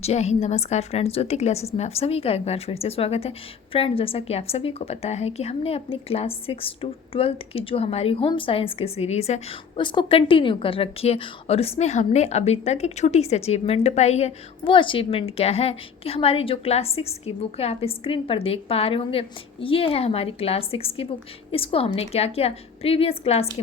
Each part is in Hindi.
जय हिंद। नमस्कार फ्रेंड्स, ज्योति क्लासेस में आप सभी का एक बार फिर से स्वागत है। फ्रेंड्स, जैसा कि आप सभी को पता है कि हमने अपनी क्लास 6 to 12 की जो हमारी होम साइंस की सीरीज़ है उसको कंटिन्यू कर रखी है और उसमें हमने अभी तक एक छोटी सी अचीवमेंट पाई है। वो अचीवमेंट क्या है कि हमारी जो क्लास 6 की बुक है, आप स्क्रीन पर देख पा रहे होंगे, ये है हमारी क्लास 6 की बुक। इसको हमने क्या किया, प्रीवियस क्लास के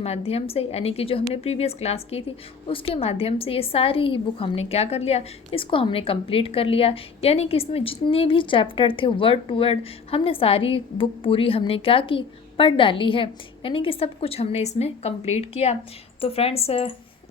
माध्यम से, यानी कि जो हमने प्रीवियस क्लास की थी उसके माध्यम से ये सारी ही बुक हमने क्या कर लिया, इसको हमने कंप्लीट कर लिया। यानी कि इसमें जितने भी चैप्टर थे वर्ड टू वर्ड हमने सारी बुक पूरी हमने क्या की, पढ़ डाली है। यानी कि सब कुछ हमने इसमें कंप्लीट किया। तो फ्रेंड्स,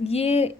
ये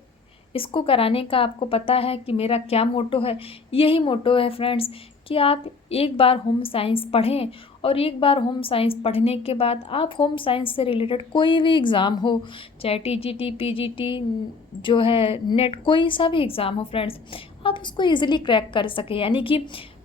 इसको कराने का आपको पता है कि मेरा क्या मोटो है। यही मोटो है फ्रेंड्स कि आप एक बार होम साइंस पढ़ें और एक बार होम साइंस पढ़ने के बाद आप होम साइंस से रिलेटेड कोई भी एग्ज़ाम हो, चाहे टीजीटी, पीजीटी, जो है नेट, कोई सा भी एग्ज़ाम हो फ्रेंड्स, आप उसको इजीली क्रैक कर सकें। यानी कि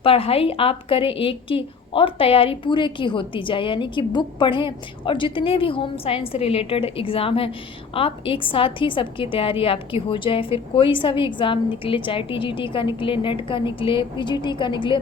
पढ़ाई आप करें एक की और तैयारी पूरे की होती जाए। यानी कि बुक पढ़ें और जितने भी होम साइंस से रिलेटेड एग्ज़ाम हैं आप एक साथ ही सबकी तैयारी आपकी हो जाए। फिर कोई सा भी एग्ज़ाम निकले, चाहे टीजीटी का निकले, नेट का निकले, पीजीटी का निकले,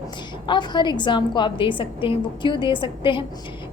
आप हर एग्ज़ाम को आप दे सकते हैं। वो क्यों दे सकते हैं?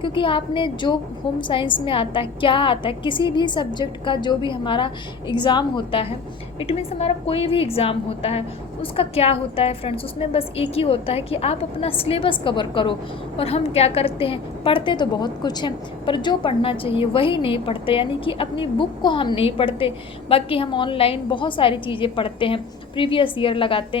क्योंकि आपने जो होम साइंस में आता है, क्या आता है, किसी भी सब्जेक्ट का जो भी हमारा एग्ज़ाम होता है, इट मीन्स हमारा कोई भी एग्ज़ाम होता है, उसका क्या होता है फ्रेंड्स, उसमें बस एक ही होता है कि आप अपना सिलेबस कवर करो। और हम क्या करते हैं, पढ़ते तो बहुत कुछ हैं पर जो पढ़ना चाहिए वही नहीं पढ़ते। यानी कि अपनी बुक को हम नहीं पढ़ते, बाकी हम ऑनलाइन बहुत सारी चीज़ें पढ़ते हैं, प्रीवियस ईयर लगाते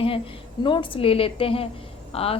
हैं, नोट्स ले लेते हैं,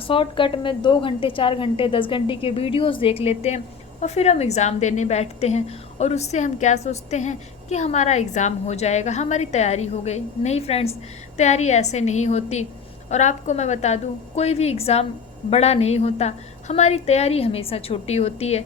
शॉर्टकट में 2 घंटे, 4 घंटे, 10 घंटे के वीडियोस देख लेते हैं और फिर हम एग्ज़ाम देने बैठते हैं। और उससे हम क्या सोचते हैं कि हमारा एग्ज़ाम हो जाएगा, हमारी तैयारी हो गई। नहीं फ्रेंड्स, तैयारी ऐसे नहीं होती। और आपको मैं बता दूं, कोई भी एग्ज़ाम बड़ा नहीं होता, हमारी तैयारी हमेशा छोटी होती है।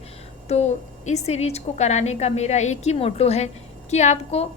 तो इस सीरीज को कराने का मेरा एक ही मोटो है कि आपको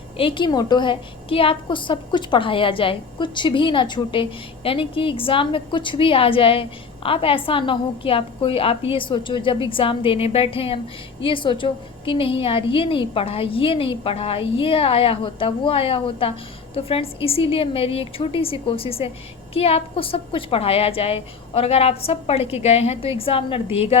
एक ही मोटो है कि आपको सब कुछ पढ़ाया जाए, कुछ भी ना छूटे। यानी कि एग्ज़ाम में कुछ भी आ जाए, आप ऐसा ना हो कि आप ये सोचो जब एग्ज़ाम देने बैठे हम, ये सोचो कि नहीं यार ये नहीं पढ़ा, ये नहीं पढ़ा, ये आया होता, वो आया होता। तो फ्रेंड्स, इसीलिए मेरी एक छोटी सी कोशिश है कि आपको सब कुछ पढ़ाया जाए। और अगर आप सब पढ़ के गए हैं तो एग्ज़ामिनर देगा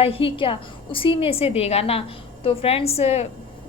ही क्या, उसी में से देगा ना। तो फ्रेंड्स,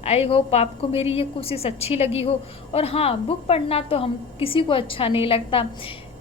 आई होप आपको मेरी ये कोशिश अच्छी लगी हो। और हाँ, बुक पढ़ना तो हम किसी को अच्छा नहीं लगता,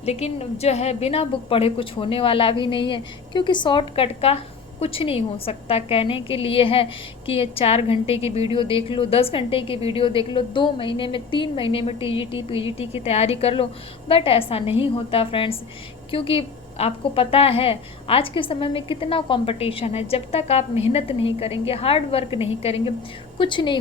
लेकिन जो है बिना बुक पढ़े कुछ होने वाला भी नहीं है। क्योंकि शॉर्टकट का कुछ नहीं हो सकता। कहने के लिए है कि ये 4 घंटे की वीडियो देख लो, 10 घंटे की वीडियो देख लो, 2 महीने में, 3 महीने में टीजीटी पीजीटी की तैयारी कर लो, बट ऐसा नहीं होता फ्रेंड्स। क्योंकि आपको पता है आज के समय में कितना कंपटीशन है। जब तक आप मेहनत नहीं करेंगे, हार्ड वर्क नहीं करेंगे, कुछ नहीं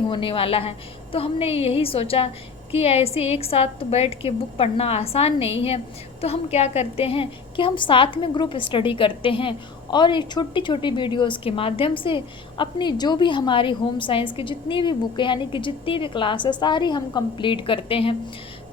होने वाला है। तो हमने यही सोचा कि ऐसे एक साथ तो बैठ के बुक पढ़ना आसान नहीं है। तो हम क्या करते हैं कि हम साथ में ग्रुप स्टडी करते हैं और एक छोटी छोटी वीडियोस के माध्यम से अपनी जो भी हमारी होम साइंस की जितनी भी बुक है, यानी कि जितनी भी क्लास है, सारी हम कंप्लीट करते हैं।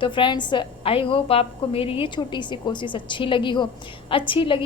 तो फ्रेंड्स, आई होप आपको मेरी ये छोटी सी कोशिश अच्छी लगी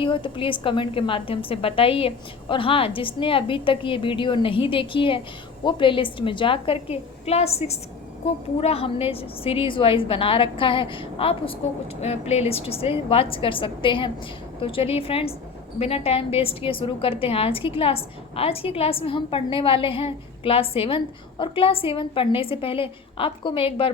हो तो प्लीज़ कमेंट के माध्यम से बताइए। और हाँ, जिसने अभी तक ये वीडियो नहीं देखी है वो प्लेलिस्ट में जा कर के क्लास 6 को पूरा हमने सीरीज़ वाइज बना रखा है, आप उसको कुछ प्लेलिस्ट से वॉच कर सकते हैं। तो चलिए फ्रेंड्स, बिना टाइम वेस्ट किए शुरू करते हैं आज की क्लास। आज की क्लास में हम पढ़ने वाले हैं क्लास 7। और क्लास 7 पढ़ने से पहले आपको मैं एक बार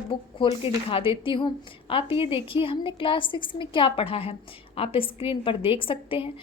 बुक खोल के दिखा देती हूँ। आप ये देखिए हमने क्लास 6 में क्या पढ़ा है, आप स्क्रीन पर देख सकते हैं।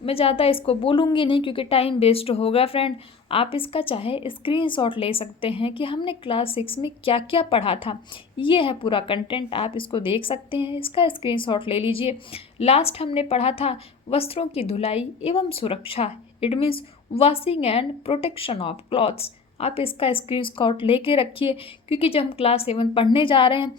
मैं ज़्यादा इसको बोलूँगी नहीं क्योंकि टाइम वेस्ट होगा फ्रेंड। आप इसका चाहे स्क्रीनशॉट ले सकते हैं कि हमने क्लास 6 में क्या क्या पढ़ा था। ये है पूरा कंटेंट, आप इसको देख सकते हैं, इसका स्क्रीनशॉट ले लीजिए। लास्ट हमने पढ़ा था वस्त्रों की धुलाई एवं सुरक्षा, it means washing and protection of clothes. आप इसका स्क्रीनशॉट लेके रखिए क्योंकि जब हम क्लास 7 पढ़ने जा रहे हैं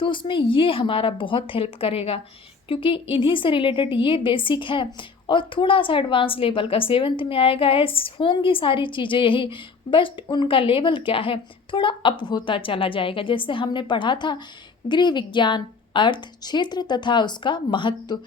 तो उसमें ये हमारा बहुत हेल्प करेगा, क्योंकि इन्हीं से रिलेटेड ये बेसिक है। और थोड़ा सा एडवांस लेवल का 7th में आएगा, ऐस होंगी सारी चीज़ें यही, बट उनका लेवल क्या है थोड़ा अप होता चला जाएगा। जैसे हमने पढ़ा था गृह विज्ञान, अर्थ, क्षेत्र तथा उसका महत्व,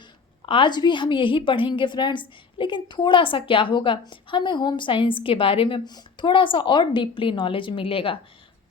आज भी हम यही पढ़ेंगे फ्रेंड्स। लेकिन थोड़ा सा क्या होगा, हमें होम साइंस के बारे में थोड़ा सा और डीपली नॉलेज मिलेगा।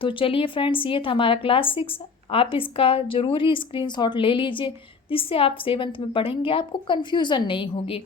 तो चलिए फ्रेंड्स, ये था हमारा क्लास 6। आप इसका ज़रूर ही स्क्रीनशॉट ले लीजिए जिससे आप 7th में पढ़ेंगे आपको कन्फ्यूज़न नहीं होगी।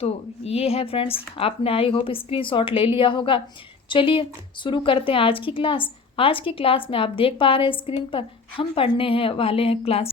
तो ये है फ्रेंड्स, आपने आई होप स्क्रीनशॉट ले लिया होगा। चलिए शुरू करते हैं आज की क्लास। आज की क्लास में आप देख पा रहे हैं स्क्रीन पर हम पढ़ने हैं वाले हैं क्लास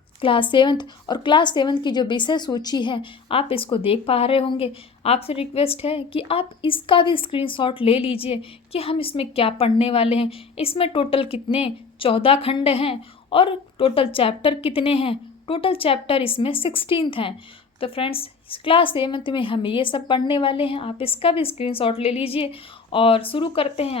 7th, और क्लास 7th की जो विषय सूची है आप इसको देख पा रहे होंगे। आपसे रिक्वेस्ट है कि आप इसका भी स्क्रीनशॉट ले लीजिए कि हम इसमें क्या पढ़ने वाले हैं। इसमें टोटल कितने 14 खंड हैं और टोटल चैप्टर कितने हैं। टोटल चैप्टर इसमें 16 हैं। तो फ्रेंड्स क्लास 7th में हम ये सब पढ़ने वाले हैं। आप इसका भी स्क्रीनशॉट ले लीजिए और शुरू करते हैं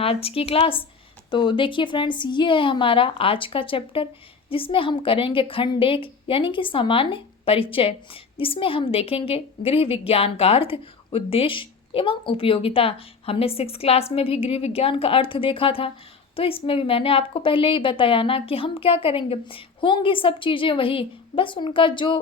आज की क्लास। तो देखिए फ्रेंड्स, ये है हमारा आज का चैप्टर, जिसमें हम करेंगे खंड 1 यानी कि सामान्य परिचय, जिसमें हम देखेंगे गृह विज्ञान का अर्थ, उद्देश्य एवं उपयोगिता। हमने 6th क्लास में भी गृह विज्ञान का अर्थ देखा था, तो इसमें भी मैंने आपको पहले ही बताया ना कि हम क्या करेंगे। होंगी सब चीज़ें वही, बस उनका जो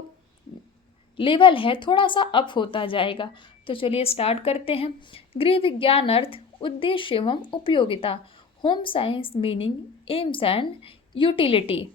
लेवल है थोड़ा सा अप होता जाएगा। तो चलिए स्टार्ट करते हैं। गृह विज्ञान अर्थ, उद्देश्य एवं उपयोगिता। Home science meaning, AIIMS and utility.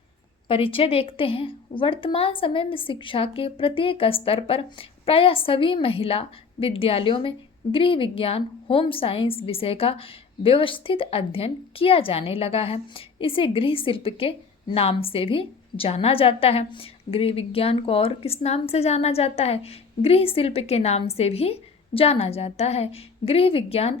परिचय देखते हैं। वर्तमान समय में शिक्षा के प्रत्येक स्तर पर प्रायः सभी महिला विद्यालयों में गृह विज्ञान होम साइंस विषय का व्यवस्थित अध्ययन किया जाने लगा है। इसे गृह शिल्प के नाम से भी जाना जाता है। गृह विज्ञान को और किस नाम से जाना जाता है? गृह शिल्प के नाम से भी जाना जाता है। गृह विज्ञान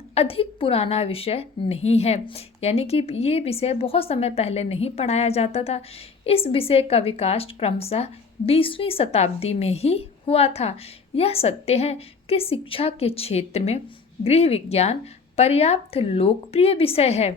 अधिक पुराना विषय नहीं है, यानी कि ये विषय बहुत समय पहले नहीं पढ़ाया जाता था। इस विषय का विकास क्रमशः 20वीं शताब्दी में ही हुआ था। यह सत्य है कि शिक्षा के क्षेत्र में गृह विज्ञान पर्याप्त लोकप्रिय विषय है,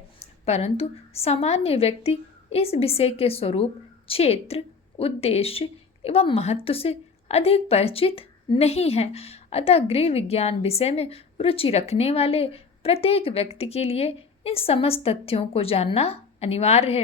परंतु सामान्य व्यक्ति इस विषय के स्वरूप, क्षेत्र, उद्देश्य एवं महत्व से अधिक परिचित नहीं है। अतः गृह विज्ञान विषय में रुचि रखने वाले प्रत्येक व्यक्ति के लिए इन समस्त तथ्यों को जानना अनिवार्य है।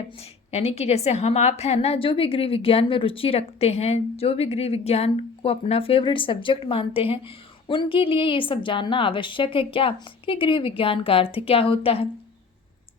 यानी कि जैसे हम आप हैं ना, जो भी गृह विज्ञान में रुचि रखते हैं, जो भी गृह विज्ञान को अपना फेवरेट सब्जेक्ट मानते हैं, उनके लिए ये सब जानना आवश्यक है। क्या कि गृह विज्ञान का अर्थ क्या होता है,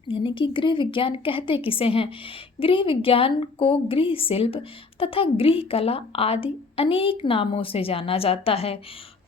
यानी कि गृह विज्ञान कहते किसे हैं। गृह विज्ञान को गृह शिल्प तथा गृह कला आदि अनेक नामों से जाना जाता है।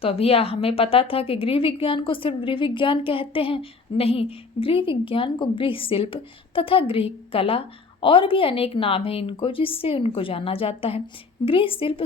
तो अभी हमें पता था कि गृह विज्ञान को सिर्फ गृह विज्ञान कहते हैं, नहीं, गृह विज्ञान को गृह शिल्प तथा गृह कला और भी अनेक नाम हैं इनको, जिससे उनको जाना जाता है। गृह शिल्प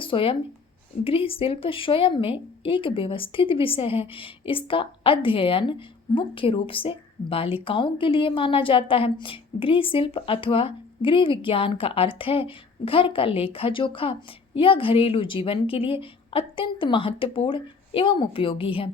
स्वयं में एक व्यवस्थित विषय है। इसका अध्ययन मुख्य रूप से बालिकाओं के लिए माना जाता है। गृह शिल्प अथवा गृह विज्ञान का अर्थ है घर का लेखा जोखा। यह घरेलू जीवन के लिए अत्यंत महत्वपूर्ण एवं उपयोगी है।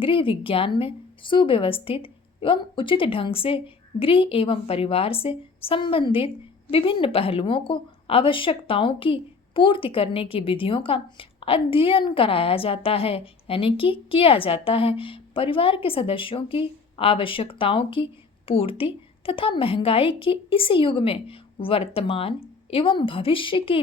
गृह विज्ञान में सुव्यवस्थित एवं उचित ढंग से गृह एवं परिवार से संबंधित विभिन्न पहलुओं को, आवश्यकताओं की पूर्ति करने की विधियों का अध्ययन कराया जाता है, यानी कि किया जाता है। परिवार के सदस्यों की आवश्यकताओं की पूर्ति तथा महंगाई के इस युग में वर्तमान एवं भविष्य के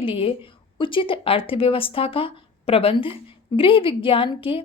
लिए उचित अर्थव्यवस्था का प्रबंध गृह विज्ञान के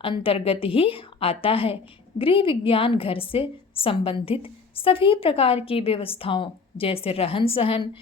अंतर्गत ही आता है। गृह विज्ञान घर से संबंधित सभी प्रकार की व्यवस्थाओं जैसे रहन सहन,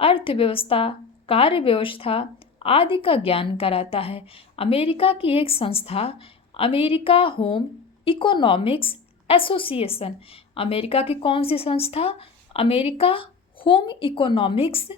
अर्थव्यवस्था, कार्य व्यवस्था आदि का ज्ञान कराता है। अमेरिका की एक संस्था, America home economics association, America की कौन सी संस्था? अमेरिका होम इकोनॉमिक्स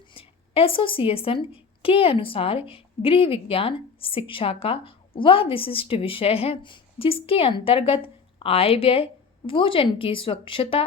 एसोसिएशन के अनुसार गृह विज्ञान शिक्षा का वह विशिष्ट विषय है जिसके अंतर्गत आय व्यय, भोजन की स्वच्छता,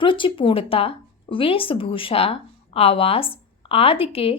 रुचिपूर्णता, वेशभूषा, आवास आदि के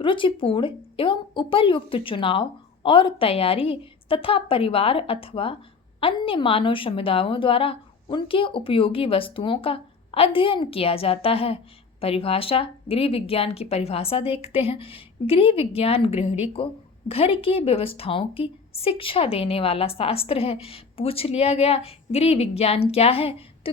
रुचिपूर्ण एवं उपयुक्त चुनाव और तैयारी तथा परिवार अथवा अन्य मानव समुदायों द्वारा उनके उपयोगी वस्तुओं का अध्ययन किया जाता है। परिभाषा, गृह विज्ञान की परिभाषा देखते हैं। गृह विज्ञान गृहिणी को घर की व्यवस्थाओं की शिक्षा देने वाला शास्त्र है। पूछ लिया गया गृह विज्ञान क्या है, तो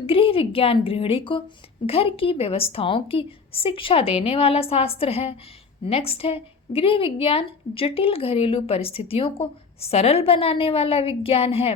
गृह विज्ञान गृहिणी को घर की व्यवस्थाओं की शिक्षा देने वाला शास्त्र है। नेक्स्ट है गृह विज्ञान जटिल घरेलू परिस्थितियों को सरल बनाने वाला विज्ञान है।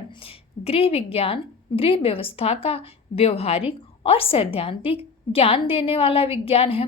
गृह विज्ञान गृह व्यवस्था का व्यवहारिक और सैद्धांतिक ज्ञान देने वाला विज्ञान है।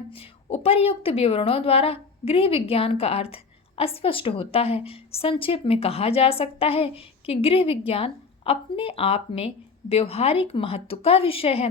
उपर्युक्त विवरणों द्वारा गृह विज्ञान का अर्थ अस्पष्ट होता है। संक्षेप में कहा जा सकता है कि गृह विज्ञान अपने आप में व्यवहारिक महत्व का विषय है।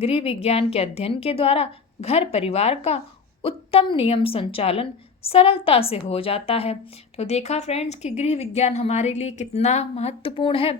गृह विज्ञान के अध्ययन के द्वारा घर परिवार का उत्तम नियम संचालन सरलता से हो जाता है। तो देखा फ्रेंड्स कि गृह विज्ञान हमारे लिए कितना महत्वपूर्ण है।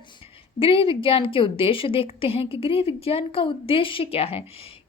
गृह विज्ञान के उद्देश्य देखते हैं कि गृह विज्ञान का उद्देश्य क्या है।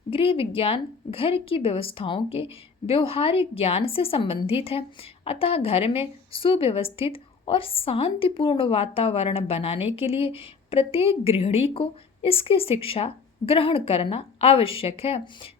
गृह विज्ञान घर की व्यवस्थाओं के व्यवहारिक ज्ञान से संबंधित है। अतः घर में सुव्यवस्थित और शांतिपूर्ण वातावरण बनाने के लिए प्रत्येक गृहिणी को इसकी शिक्षा ग्रहण करना आवश्यक है।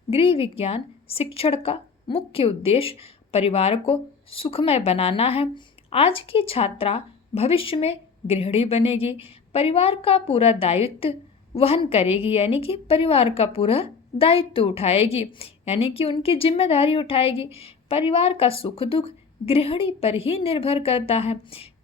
गृह विज्ञान शिक्षण का मुख्य उद्देश्य परिवार को सुखमय बनाना है। आज की छात्रा भविष्य में गृहिणी बनेगी, परिवार का पूरा दायित्व वहन करेगी, यानी कि परिवार का पूरा दायित्व उठाएगी, यानी कि उनकी जिम्मेदारी उठाएगी। परिवार का सुख दुख गृहिणी पर ही निर्भर करता है।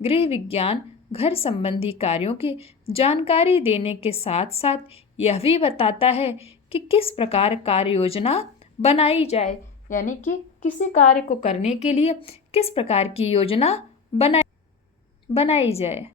गृह विज्ञान घर संबंधी कार्यों की जानकारी देने के साथ साथ यह भी बताता है कि किस प्रकार कार्य योजना बनाई जाए, यानी कि किसी कार्य को करने के लिए किस प्रकार की योजना बनाई जाए।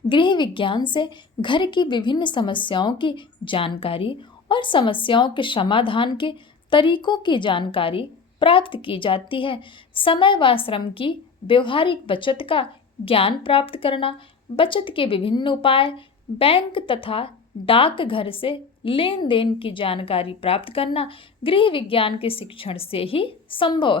गृह विज्ञान से घर की विभिन्न समस्याओं की जानकारी और समस्याओं के समाधान के तरीकों की जानकारी प्राप्त की जाती है। समय व श्रम की व्यवहारिक बचत का ज्ञान प्राप्त करना, बचत के विभिन्न उपाय, बैंक तथा डाकघर से लेन देन की जानकारी प्राप्त करना गृह विज्ञान के शिक्षण से ही संभव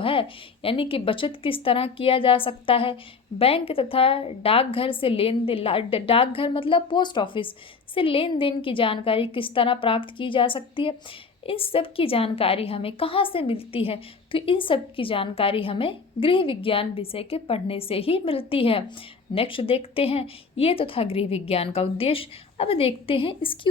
है। यानी कि बचत किस तरह किया जा सकता है, बैंक तथा डाकघर से लेन देन, डाकघर मतलब पोस्ट ऑफिस से लेन देन की जानकारी किस तरह प्राप्त की जा सकती है, इन सब की जानकारी हमें कहाँ से मिलती है। तो इन सब की जानकारी हमें गृह विज्ञान विषय के पढ़ने से ही मिलती है। नेक्स्ट देखते हैं, ये तो था गृह विज्ञान का उद्देश्य। अब देखते हैं इसकी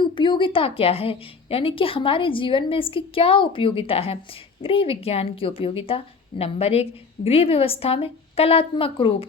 उपयोगिता क्या है, यानी कि हमारे जीवन में इसकी क्या उपयोगिता है। गृह विज्ञान की उपयोगिता नंबर 1, गृह व्यवस्था में कलात्मक रूप।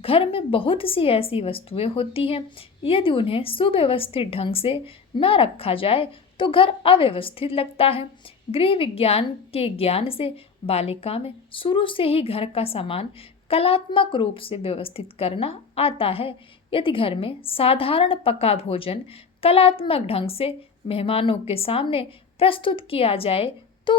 घर में बहुत सी ऐसी वस्तुएं होती हैं, यदि उन्हें सुव्यवस्थित ढंग से न रखा जाए तो घर अव्यवस्थित लगता है। गृह विज्ञान के ज्ञान से बालिका में शुरू से ही घर का सामान कलात्मक रूप से व्यवस्थित करना आता है। यदि घर में साधारण पका भोजन कलात्मक ढंग से मेहमानों के सामने प्रस्तुत किया जाए तो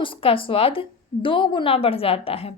उसका स्वाद 2 गुना बढ़ जाता है।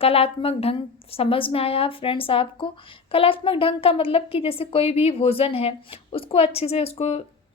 कलात्मक ढंग समझ में आया फ्रेंड्स आपको? कलात्मक ढंग का मतलब कि जैसे कोई भी भोजन है उसको अच्छे से उसको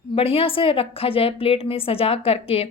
बढ़िया से रखा जाए, प्लेट में सजा करके,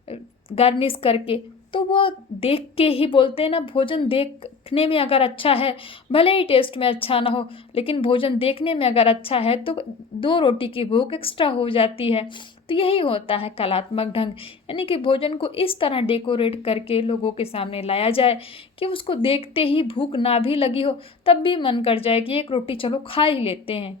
गार्निश करके, तो वो देख के ही बोलते हैं ना, भोजन देखने में अगर अच्छा है, भले ही टेस्ट में अच्छा ना हो, लेकिन भोजन देखने में अगर अच्छा है तो 2 रोटी की भूख एक्स्ट्रा हो जाती है। तो यही होता है कलात्मक ढंग, यानी कि भोजन को इस तरह डेकोरेट करके लोगों के सामने लाया जाए कि उसको देखते ही भूख ना भी लगी हो तब भी मन कर जाए कि 1 रोटी चलो खा ही लेते हैं,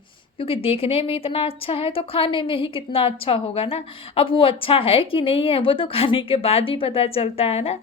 क्योंकि देखने में इतना अच्छा है तो खाने में ही कितना अच्छा होगा ना। अब वो अच्छा है कि नहीं है वो तो खाने के बाद ही पता चलता है ना।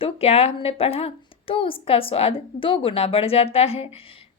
तो क्या हमने पढ़ा, तो उसका स्वाद 2 गुना बढ़ जाता है।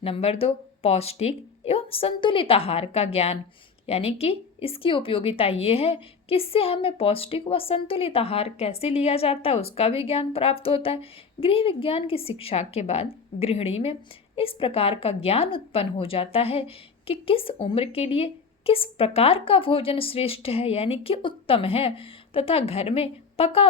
नंबर 2, पौष्टिक एवं संतुलित आहार का ज्ञान, यानी कि इसकी उपयोगिता ये है कि इससे हमें पौष्टिक व संतुलित आहार कैसे लिया जाता है उसका भी ज्ञान प्राप्त होता है। गृह विज्ञान की शिक्षा के बाद गृहिणी में इस प्रकार का ज्ञान उत्पन्न हो जाता है कि किस उम्र के लिए किस प्रकार का भोजन श्रेष्ठ है, यानी कि उत्तम है, तथा घर में पका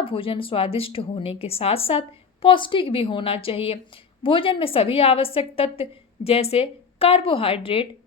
भोजन स्वादिष्ट होने के साथ साथ पौष्टिक भी होना चाहिए। भोजन में सभी आवश्यक तत्व जैसे कार्बोहाइड्रेट,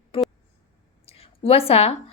वसा,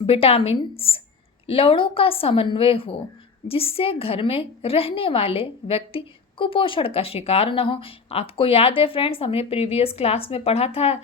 विटामिन्स, लवणों का समन्वय हो, जिससे घर में रहने वाले व्यक्ति कुपोषण का शिकार न हो। आपको याद है फ्रेंड्स, हमने प्रीवियस क्लास में पढ़ा था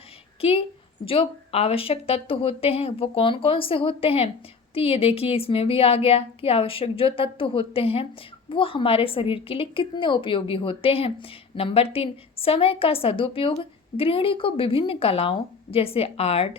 कि जो आवश्यक तत्व होते हैं वो कौन कौन से होते हैं। तो ये देखिए इसमें भी आ गया कि आवश्यक जो तत्व होते हैं वो हमारे शरीर के लिए कितने उपयोगी होते हैं। नंबर 3, समय का सदुपयोग। गृहिणी को विभिन्न कलाओं जैसे आर्ट,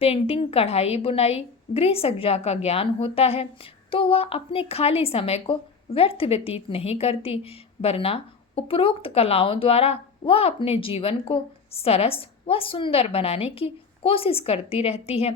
पेंटिंग, कढ़ाई बुनाई, गृह सज्जा का ज्ञान होता है, तो वह अपने खाली समय को व्यर्थ व्यतीत नहीं करती, वरना उपरोक्त कलाओं द्वारा वह अपने जीवन को सरस व सुंदर बनाने की कोशिश करती रहती है।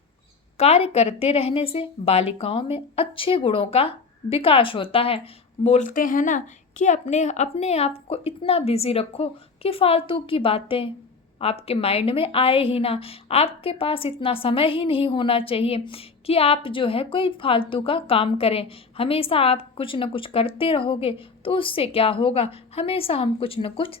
कार्य करते रहने से बालिकाओं में अच्छे गुणों का विकास होता है। बोलते हैं ना कि अपने अपने आप को इतना बिजी रखो कि फालतू की बातें आपके माइंड में आए ही ना। आपके पास इतना समय ही नहीं होना चाहिए कि आप जो है कोई फालतू का काम करें। हमेशा आप कुछ न कुछ करते रहोगे तो उससे क्या होगा, हमेशा हम कुछ न कुछ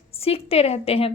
सीखते रहते हैं।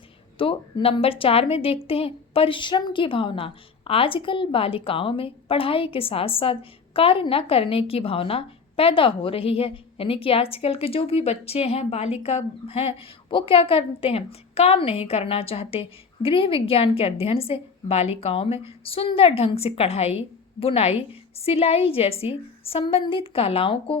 तो नंबर 4 में देखते हैं परिश्रम की भावना। आजकल बालिकाओं में पढ़ाई के साथ साथ कार्य न करने की भावना पैदा हो रही है। यानी कि आजकल के जो भी बच्चे हैं, बालिका हैं, वो क्या करते हैं, काम नहीं करना चाहते। गृह विज्ञान के अध्ययन से बालिकाओं में सुंदर ढंग से कढ़ाई, बुनाई, सिलाई जैसी संबंधित कलाओं को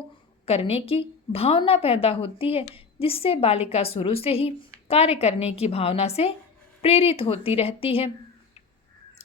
करने की भावना पैदा होती है, जिससे बालिका शुरू से ही कार्य करने की भावना से प्रेरित होती रहती है।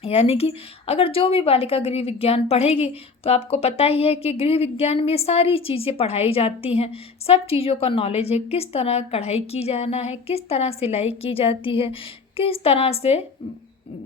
यानी कि अगर जो भी बालिका गृह विज्ञान पढ़ेगी तो आपको पता ही है कि गृह विज्ञान में सारी चीज़ें पढ़ाई जाती हैं। सब चीज़ों का नॉलेज है, किस तरह कढ़ाई की जाना है, किस तरह सिलाई की जाती है, किस तरह से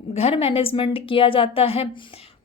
घर मैनेजमेंट किया जाता है।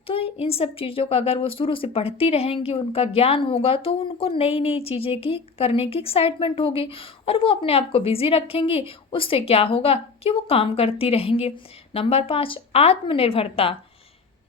तो इन सब चीज़ों का अगर वो शुरू से पढ़ती रहेंगी, उनका ज्ञान होगा, तो उनको नई नई चीज़ें की करने की एक्साइटमेंट होगी और वो अपने आप को बिजी रखेंगी। उससे क्या होगा कि वो काम करती रहेंगी। नंबर 5, आत्मनिर्भरता।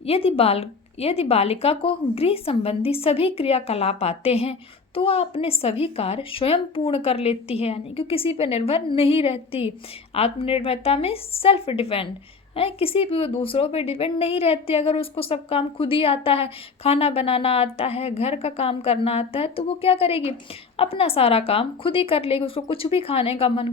यदि बालिका को गृह संबंधी सभी क्रियाकलाप आते हैं तो वह अपने सभी कार्य स्वयं पूर्ण कर लेती है, यानी कि किसी पर निर्भर नहीं रहती। आत्मनिर्भरता में सेल्फ डिपेंड है, किसी भी वो दूसरों पे डिपेंड नहीं रहती। अगर उसको सब काम खुद ही आता है, खाना बनाना आता है, घर का काम करना आता है, तो वो क्या करेगी, अपना सारा काम खुद ही कर लेगी। उसको कुछ भी खाने का मन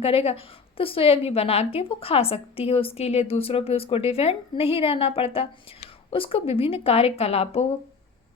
करेगा तो स्वयं ही बना के वो खा सकती है। उसके लिए दूसरों पे उसको डिपेंड नहीं रहना पड़ता। उसको विभिन्न कार्यकलापों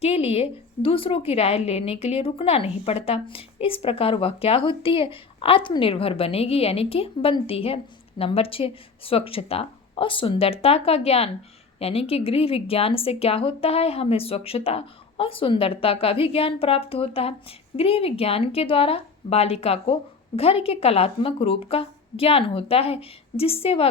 के लिए दूसरों की राय लेने के लिए रुकना नहीं पड़ता। इस प्रकार वह क्या होती है, आत्मनिर्भर बनेगी, यानी कि बनती है। नंबर 6, स्वच्छता और सुंदरता का ज्ञान। यानी कि गृह विज्ञान से क्या होता है, हमें स्वच्छता और सुंदरता का भी ज्ञान प्राप्त होता है। गृह विज्ञान के द्वारा बालिका को घर के कलात्मक रूप का ज्ञान होता है, जिससे वह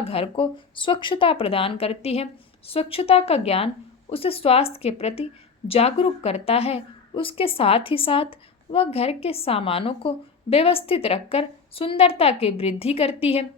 घर को स्वच्छता प्रदान करती है। स्वच्छता का ज्ञान उसे स्वास्थ्य के प्रति जागरूक करता है। उसके साथ ही साथ वह घर के सामानों को व्यवस्थित रखकर सुंदरता की वृद्धि करती है।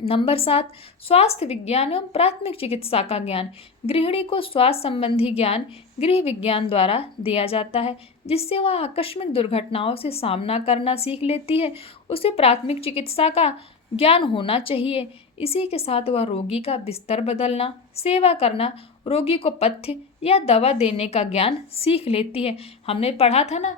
नंबर 7, स्वास्थ्य विज्ञान एवं प्राथमिक चिकित्सा का ज्ञान। गृहिणी को स्वास्थ्य संबंधी ज्ञान गृह विज्ञान द्वारा दिया जाता है, जिससे वह आकस्मिक दुर्घटनाओं से सामना करना सीख लेती है। उसे प्राथमिक चिकित्सा का ज्ञान होना चाहिए। इसी के साथ वह रोगी का बिस्तर बदलना, सेवा करना, रोगी को पथ्य या दवा देने का ज्ञान सीख लेती है। हमने पढ़ा था ना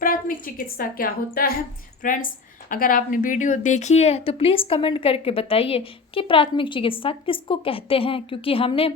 प्राथमिक चिकित्सा क्या होता है। फ्रेंड्स, अगर आपने वीडियो देखी है तो प्लीज़ कमेंट करके बताइए कि प्राथमिक चिकित्सा किसको कहते हैं, क्योंकि हमने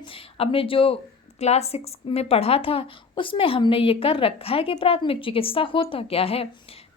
अपने जो क्लास 6 में पढ़ा था उसमें हमने ये कर रखा है कि प्राथमिक चिकित्सा होता क्या है।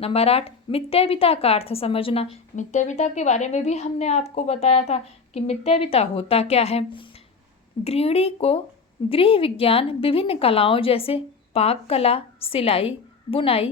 नंबर 8, मित्यविता का अर्थ समझना। मित्यविता के बारे में भी हमने आपको बताया था कि मित्यविता होता क्या है। गृहिणी को गृह विज्ञान विभिन्न कलाओं जैसे पाक कला, सिलाई, बुनाई,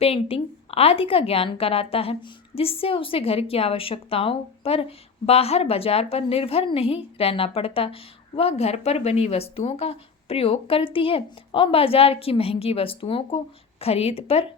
पेंटिंग आदि का ज्ञान कराता है, जिससे उसे घर की आवश्यकताओं पर बाहर बाजार पर निर्भर नहीं रहना पड़ता। वह घर पर बनी वस्तुओं का प्रयोग करती है और बाजार की महंगी वस्तुओं को खरीद पर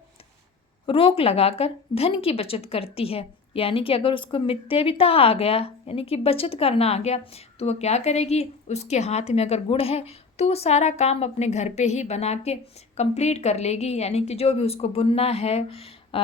रोक लगाकर धन की बचत करती है। यानी कि अगर उसको मित्यविता आ गया, यानी कि बचत करना आ गया, तो वो क्या करेगी, उसके हाथ में अगर गुण है तो वो सारा काम अपने घर पे ही बना के कंप्लीट कर लेगी। यानी कि जो भी उसको बुनना है,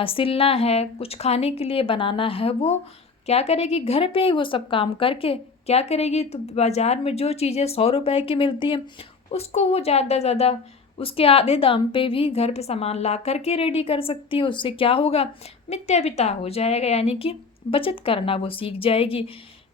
सिलना है, कुछ खाने के लिए बनाना है, वो क्या करेगी, घर पे ही वो सब काम करके क्या करेगी, तो बाज़ार में जो चीज़ें 100 रुपए की मिलती हैं उसको वो ज़्यादा ज़्यादा उसके आधे दाम पे भी घर पे सामान ला करके रेडी कर सकती है। उससे क्या होगा, मित्यविता हो जाएगा, यानी कि बचत करना वो सीख जाएगी।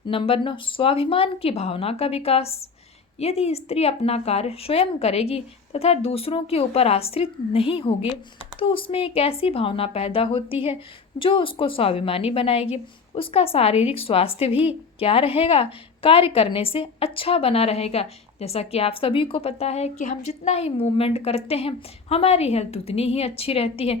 नंबर 9, स्वाभिमान की भावना का विकास। यदि स्त्री अपना कार्य स्वयं करेगी तथा दूसरों के ऊपर आश्रित नहीं होगी तो उसमें एक ऐसी भावना पैदा होती है जो उसको स्वाभिमानी बनाएगी। उसका शारीरिक स्वास्थ्य भी क्या रहेगा, कार्य करने से अच्छा बना रहेगा। जैसा कि आप सभी को पता है कि हम जितना ही मूवमेंट करते हैं हमारी हेल्थ उतनी ही अच्छी रहती है।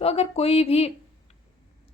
तो अगर कोई भी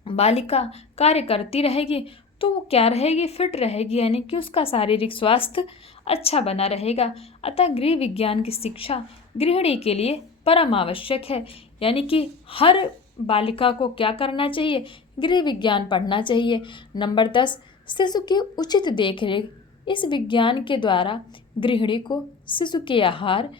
बालिका कार्य करती रहेगी तो वो क्या रहेगी, फिट रहेगी, यानी कि उसका शारीरिक स्वास्थ्य अच्छा बना रहेगा। अतः गृह विज्ञान की शिक्षा गृहिणी के लिए परम आवश्यक है। यानी कि हर बालिका को क्या करना चाहिए, गृह विज्ञान पढ़ना चाहिए। नंबर 10, शिशु की उचित देखरेख। इस विज्ञान के द्वारा गृहिणी को शिशु के आहार,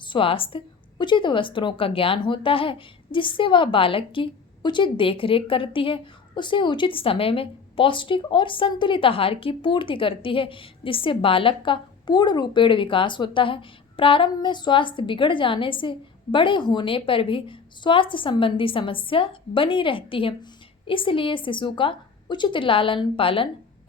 स्वास्थ्य, उचित वस्त्रों का ज्ञान होता है, जिससे वह बालक की उचित देखरेख करती है, उसे उचित समय में पौष्टिक और संतुलित आहार की पूर्ति करती है, जिससे बालक का पूर्ण रूपेण विकास होता है। प्रारंभ में स्वास्थ्य बिगड़ जाने से बड़े होने पर भी स्वास्थ्य संबंधी समस्या बनी रहती है। इसलिए शिशु का उचित लालन पालन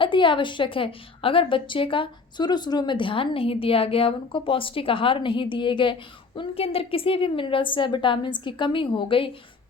अति आवश्यक है। अगर बच्चे का शुरू में ध्यान नहीं दिया गया, उनको पौष्टिक आहार नहीं दिए गए, उनके अंदर किसी भी मिनरल्स या विटामिन की कमी हो गई,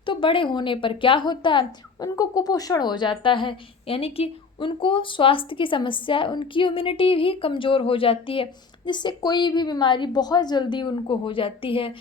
तो बड़े होने पर क्या होता है, उनको कुपोषण हो जाता है, यानी कि उनको स्वास्थ्य की समस्या, उनकी इम्यूनिटी भी कमज़ोर हो जाती है, जिससे कोई भी बीमारी बहुत जल्दी उनको हो जाती है।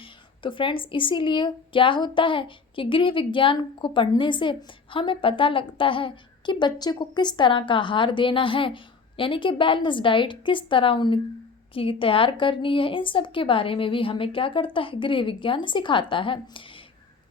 तो फ्रेंड्स, इसीलिए क्या होता है कि गृह विज्ञान को पढ़ने से हमें पता लगता है कि बच्चे को किस तरह का आहार देना है, यानी कि बैलेंस डाइट किस तरह उनकी तैयार करनी है। इन सब के बारे में भी हमें क्या करता है, गृह विज्ञान सिखाता है।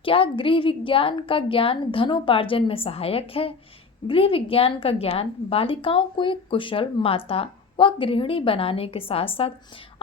क्या गृह विज्ञान का ज्ञान धनोपार्जन में सहायक है? गृह विज्ञान का ज्ञान बालिकाओं को एक कुशल माता व गृहिणी बनाने के साथ साथ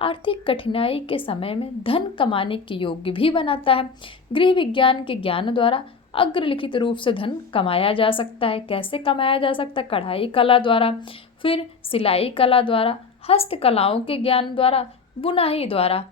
आर्थिक कठिनाई के समय में धन कमाने के योग्य भी बनाता है। गृह विज्ञान के ज्ञान द्वारा अग्रलिखित रूप से धन कमाया जा सकता है। कैसे कमाया जा सकता है? कढ़ाई कला द्वारा, फिर सिलाई कला द्वारा, हस्तकलाओं के ज्ञान द्वारा, बुनाई द्वारा।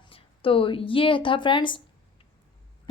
तो ये था फ्रेंड्स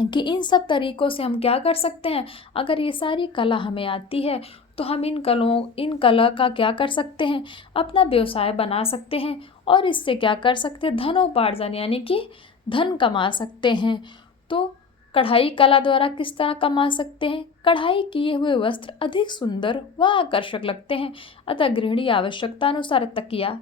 कि इन सब तरीक़ों से हम क्या कर सकते हैं। अगर ये सारी कला हमें आती है तो हम इन कला का क्या कर सकते हैं, अपना व्यवसाय बना सकते हैं और इससे क्या कर सकते हैं, धनोपार्जन यानी कि धन कमा सकते हैं। तो कढ़ाई कला द्वारा किस तरह कमा सकते हैं? कढ़ाई किए हुए वस्त्र अधिक सुंदर व आकर्षक लगते हैं, अतः गृहिणी आवश्यकता अनुसार तकिया,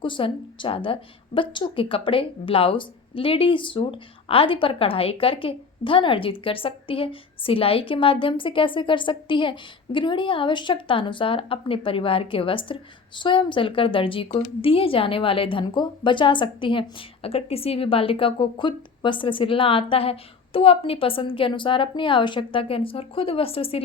कुशन, चादर, बच्चों के कपड़े, ब्लाउज, लेडीज सूट आदि पर कढ़ाई करके धन अर्जित कर सकती है। सिलाई के माध्यम से कैसे कर सकती है? गृहिणी आवश्यकता अनुसार अपने परिवार के वस्त्र स्वयं सिलकर दर्जी को दिए जाने वाले धन को बचा सकती है। अगर किसी भी बालिका को खुद वस्त्र सिलना आता है तो वो अपनी पसंद के अनुसार, अपनी आवश्यकता के अनुसार खुद वस्त्र सिल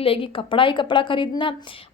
लेगी। कपड़ा ही कपड़ा खरीदना,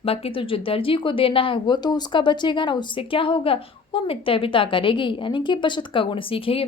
बाकी तो जो दर्जी को देना है वो तो उसका बचेगा ना। उससे क्या होगा, वो मितव्ययिता करेगी, यानी कि बचत का गुण सीखेगी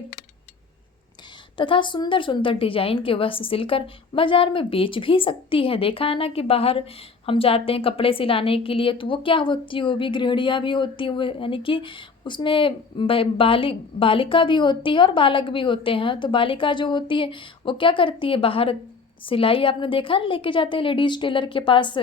तथा सुंदर सुंदर डिजाइन के वस्त्र सिलकर बाजार में बेच भी सकती है। देखा है ना कि बाहर हम जाते हैं कपड़े सिलाने के लिए, तो वो क्या होती है, वो भी गृहिणियाँ भी होती हैं, यानी कि उसमें बालिका भी होती है और बालक भी होते हैं। तो बालिका जो होती है वो क्या करती है, बाहर सिलाई आपने देखा ना, लेके जाते हैं लेडीज़ टेलर के पास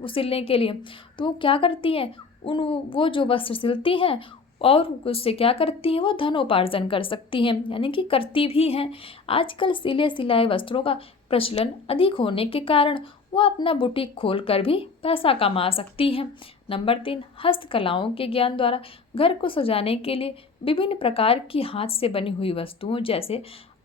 वो सिलने के लिए। तो वो क्या करती हैं, वो जो वस्त्र सिलती हैं और उससे क्या करती हैं, वो धनोपार्जन कर सकती हैं, यानी कि करती भी हैं। आजकल सिले सिलाए वस्त्रों का प्रचलन अधिक होने के कारण वो अपना बुटीक खोलकर भी पैसा कमा सकती हैं। नंबर 3, हस्तकलाओं के ज्ञान द्वारा घर को सजाने के लिए विभिन्न प्रकार की हाथ से बनी हुई वस्तुओं जैसे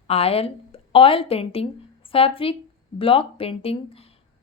oil painting, fabric block painting,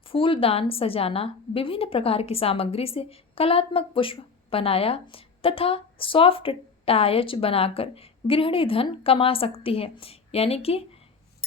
फूलदान सजाना, विभिन्न प्रकार की सामग्री से कलात्मक पुष्प बनाया तथा सॉफ्ट टायच बनाकर गृहिणी धन कमा सकती है, यानी कि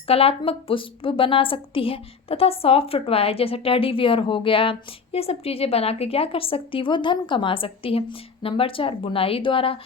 कलात्मक पुष्प बना सकती है तथा सॉफ्ट टॉय जैसे टेडी बियर हो गया, ये सब चीज़ें बना के क्या कर सकती है, वो धन कमा सकती है। नंबर 4, बुनाई द्वारा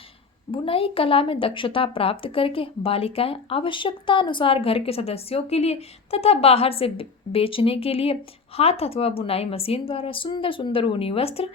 बुनाई कला में दक्षता प्राप्त करके बालिकाएं आवश्यकता अनुसार घर के सदस्यों के लिए तथा बाहर से बेचने के लिए हाथ अथवा बुनाई मशीन द्वारा सुंदर सुंदर ऊनी वस्त्र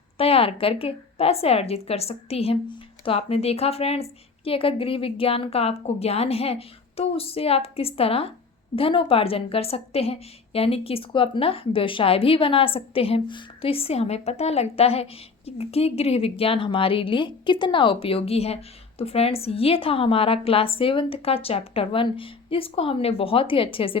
तैयार करके पैसे अर्जित कर सकती हैं। तो आपने देखा फ्रेंड्स कि अगर गृह विज्ञान का आपको ज्ञान है तो उससे आप किस तरह धनोपार्जन कर सकते हैं, यानी कि इसको अपना व्यवसाय भी बना सकते हैं। तो इससे हमें पता लगता है कि गृह विज्ञान हमारे लिए कितना उपयोगी है। तो फ्रेंड्स, ये था हमारा क्लास 7th का चैप्टर 1, जिसको हमने बहुत ही अच्छे से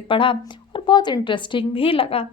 पढ़ा और बहुत इंटरेस्टिंग भी लगा।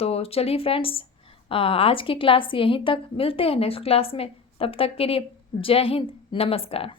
तो चलिए फ्रेंड्स, आज की क्लास यहीं तक, मिलते हैं नेक्स्ट क्लास में। तब तक के लिए जय हिंद, नमस्कार।